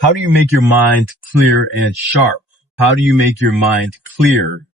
How do you make your mind clear and sharp? How do you make your mind clear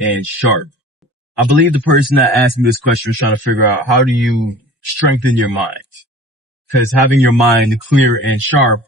and sharp? I believe the person that asked me this question was trying to figure out how do you strengthen your mind? Because having your mind clear and sharp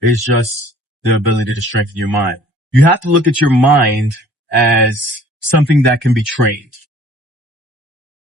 is just the ability to strengthen your mind. You have to look at your mind as something that can be trained,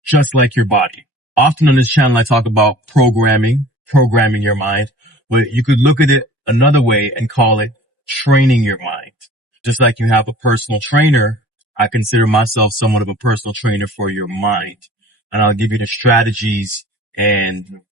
just like your body. Often on this channel, I talk about programming your mind, but you could look at it another way and call it training your mind. Just like you have a personal trainer, I consider myself somewhat of a personal trainer for your mind. And I'll give you the strategies and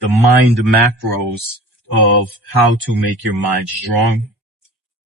the mind macros of how to make your mind strong.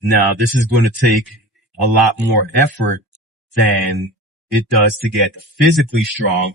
Now, this is going to take a lot more effort than it does to get physically strong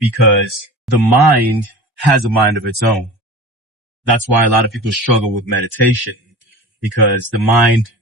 because the mind has a mind of its own. That's why a lot of people struggle with meditation, because the mind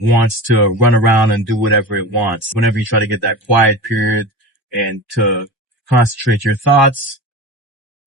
wants to run around and do whatever it wants. Whenever you try to get that quiet period and to concentrate your thoughts,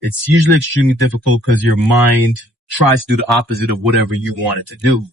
it's usually extremely difficult because your mind tries to do the opposite of whatever you want it to do.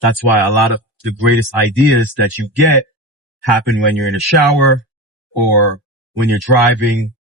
That's why a lot of the greatest ideas that you get happen when you're in a shower or when you're driving.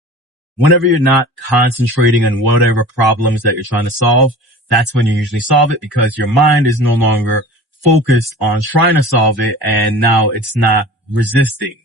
Whenever you're not concentrating on whatever problems that you're trying to solve, that's when you usually solve it, because your mind is no longer focused on trying to solve it, and now it's not resisting.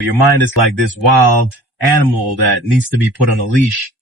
Your mind is like this wild animal that needs to be put on a leash,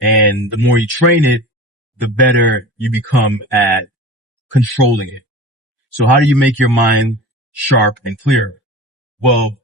and the more you train it, the better you become at controlling it. So how do you make your mind sharp and clear? Well,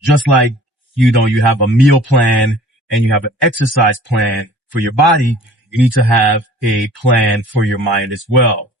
just like, you have a meal plan and you have an exercise plan for your body, you need to have a plan for your mind as well.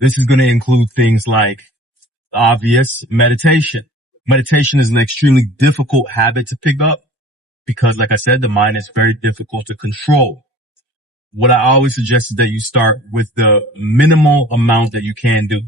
This is going to include things like the obvious meditation. Meditation is an extremely difficult habit to pick up because, like I said, the mind is very difficult to control. What I always suggest is that you start with the minimal amount that you can do.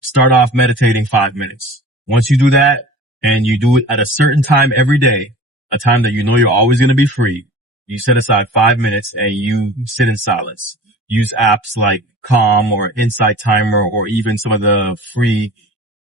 Start off meditating 5 minutes. Once you do that, and you do it at a certain time every day, a time that you know you're always going to be free, you set aside 5 minutes and you sit in silence. Use apps like Calm or Insight Timer, or even some of the free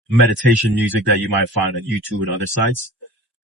meditation music that you might find on YouTube and other sites.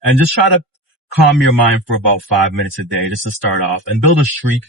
And just try to calm your mind for about 5 minutes a day, just to start off, and build a streak,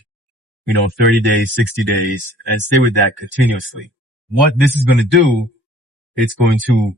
30 days, 60 days, and stay with that continuously. What this is going to do, it's going to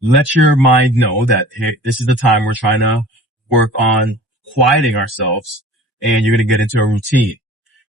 let your mind know that, hey, this is the time we're trying to work on quieting ourselves, and you're going to get into a routine.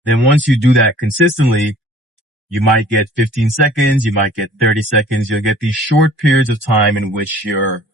Then once you do that consistently, you might get 15 seconds, you might get 30 seconds, you'll get these short periods of time in which your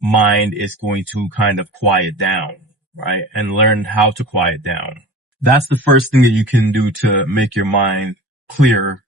mind is going to kind of quiet down, right? And learn how to quiet down. That's the first thing that you can do to make your mind clear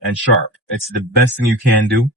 and sharp. It's the best thing you can do.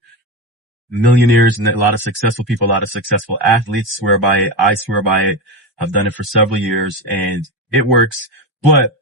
Millionaires and a lot of successful people, a lot of successful athletes swear by it. I swear by it. I've done it for several years and it works, but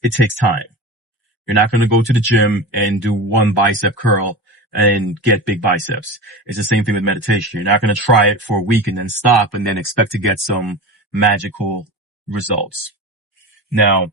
it takes time. You're not going to go to the gym and do one bicep curl and get big biceps. It's the same thing with meditation. You're not going to try it for a week and then stop and then expect to get some magical results. Now,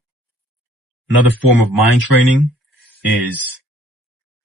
another form of mind training is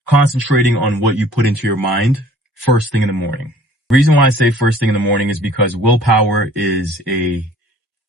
concentrating on what you put into your mind first thing in the morning. The reason why I say first thing in the morning is because willpower is a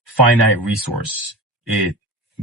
finite resource. It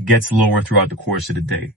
gets lower throughout the course of the day.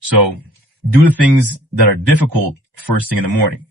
So do the things that are difficult first thing in the morning.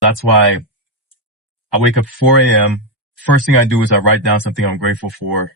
That's why I wake up 4 a.m. First thing I do is I write down something I'm grateful for.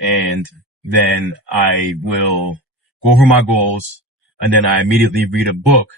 And then I will go over my goals. And then I immediately read a book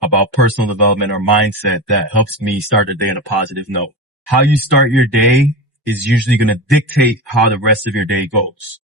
about personal development or mindset that helps me start the day on a positive note. How you start your day is usually going to dictate how the rest of your day goes.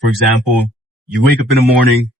For example, you wake up in the morning,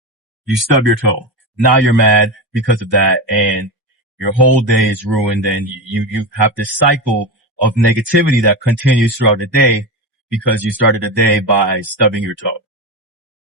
you stub your toe. Now you're mad because of that, and your whole day is ruined, and you have this cycle of negativity that continues throughout the day because you started the day by stubbing your toe,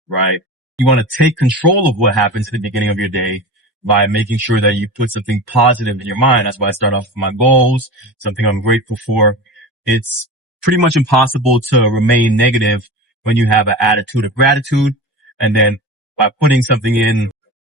right? You want to take control of what happens at the beginning of your day by making sure that you put something positive in your mind. That's why I start off with my goals, something I'm grateful for. It's pretty much impossible to remain negative when you have an attitude of gratitude. And then by putting something in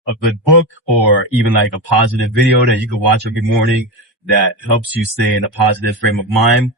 a good book or even like a positive video that you can watch every morning that helps you stay in a positive frame of mind,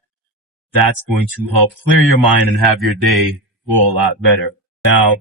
that's going to help clear your mind and have your day go a lot better. Now,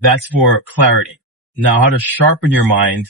that's for clarity. Now, how to sharpen your mind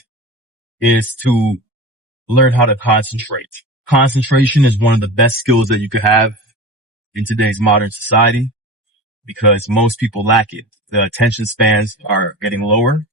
is to learn how to concentrate. Concentration is one of the best skills that you could have in today's modern society because most people lack it. The attention spans are getting lower.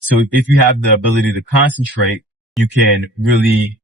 So if you have the ability to concentrate, you can really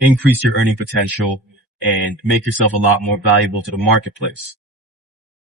increase your earning potential and make yourself a lot more valuable to the marketplace.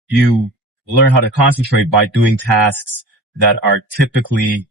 You learn how to concentrate by doing tasks that are typically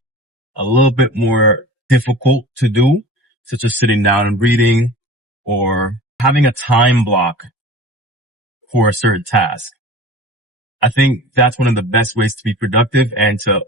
a little bit more difficult to do, such as sitting down and reading or having a time block for a certain task. I think that's one of the best ways to be productive and to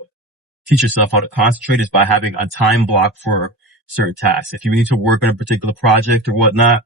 teach yourself how to concentrate is by having a time block for certain tasks. If you need to work on a particular project or whatnot,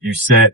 you set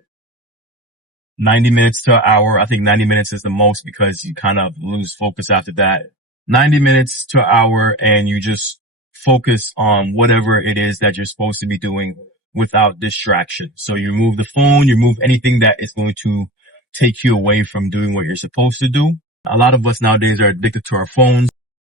90 minutes to an hour. I think 90 minutes is the most because you kind of lose focus after that. 90 minutes to an hour and you just focus on whatever it is that you're supposed to be doing without distraction. So you remove the phone, you remove anything that is going to take you away from doing what you're supposed to do. A lot of us nowadays are addicted to our phones.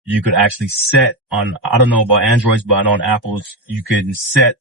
You could actually set on, I don't know about Androids, but on Apple's, you can set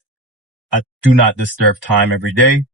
a do not disturb time every day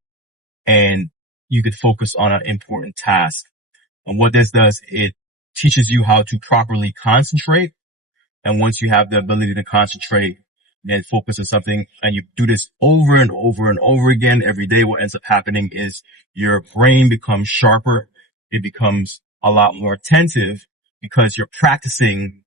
and you could focus on an important task. And what this does, it teaches you how to properly concentrate. And once you have the ability to concentrate and focus on something and you do this over and over and over again every day, what ends up happening is your brain becomes sharper. It becomes a lot more attentive because you're practicing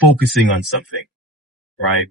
focusing on something, right?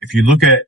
If you look at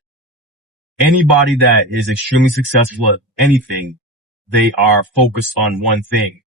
anybody that is extremely successful at anything, they are focused on one thing.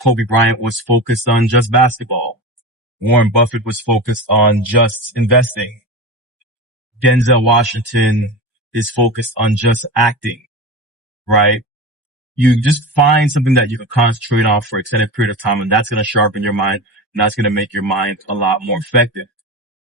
Kobe Bryant was focused on just basketball. Warren Buffett was focused on just investing. Denzel Washington is focused on just acting, right? You just find something that you can concentrate on for an extended period of time, and that's going to sharpen your mind, and that's going to make your mind a lot more effective.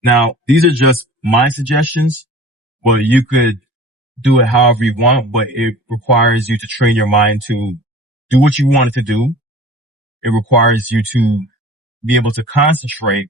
Now, these are just my suggestions, but you could do it however you want, but it requires you to train your mind to do what you want it to do. It requires you to be able to concentrate,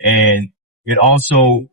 and it also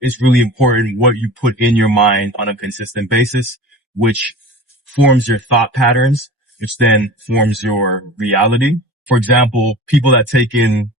is really important what you put in your mind on a consistent basis, which forms your thought patterns, which then forms your reality. For example, people that take in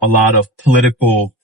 a lot of political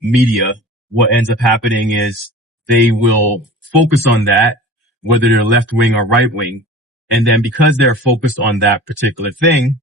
media, what ends up happening is they will focus on that, whether they're left wing or right wing. And then because they're focused on that particular thing,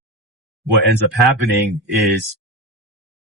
what ends up happening is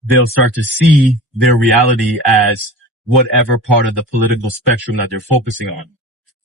they'll start to see their reality as whatever part of the political spectrum that they're focusing on,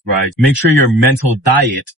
right? Make sure your mental diet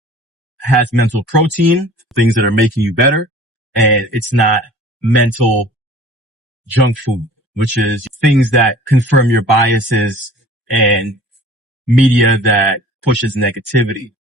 has mental protein, things that are making you better, and it's not mental junk food, which is things that confirm your biases and media that pushes negativity.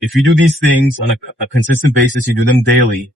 If you do these things on a consistent basis, you do them daily,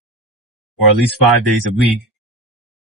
or at least 5 days a week,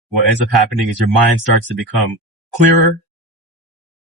what ends up happening is your mind starts to become clearer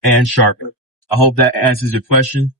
and sharper. I hope that answers your question.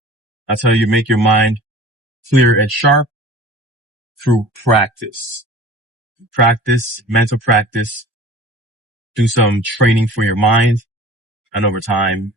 That's how you make your mind clear and sharp through practice. Practice, mental practice, do some training for your mind, and over time,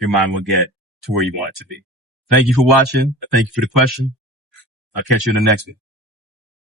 your mind will get to where you want it to be. Thank you for watching. Thank you for the question. I'll catch you in the next one.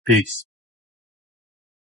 Peace.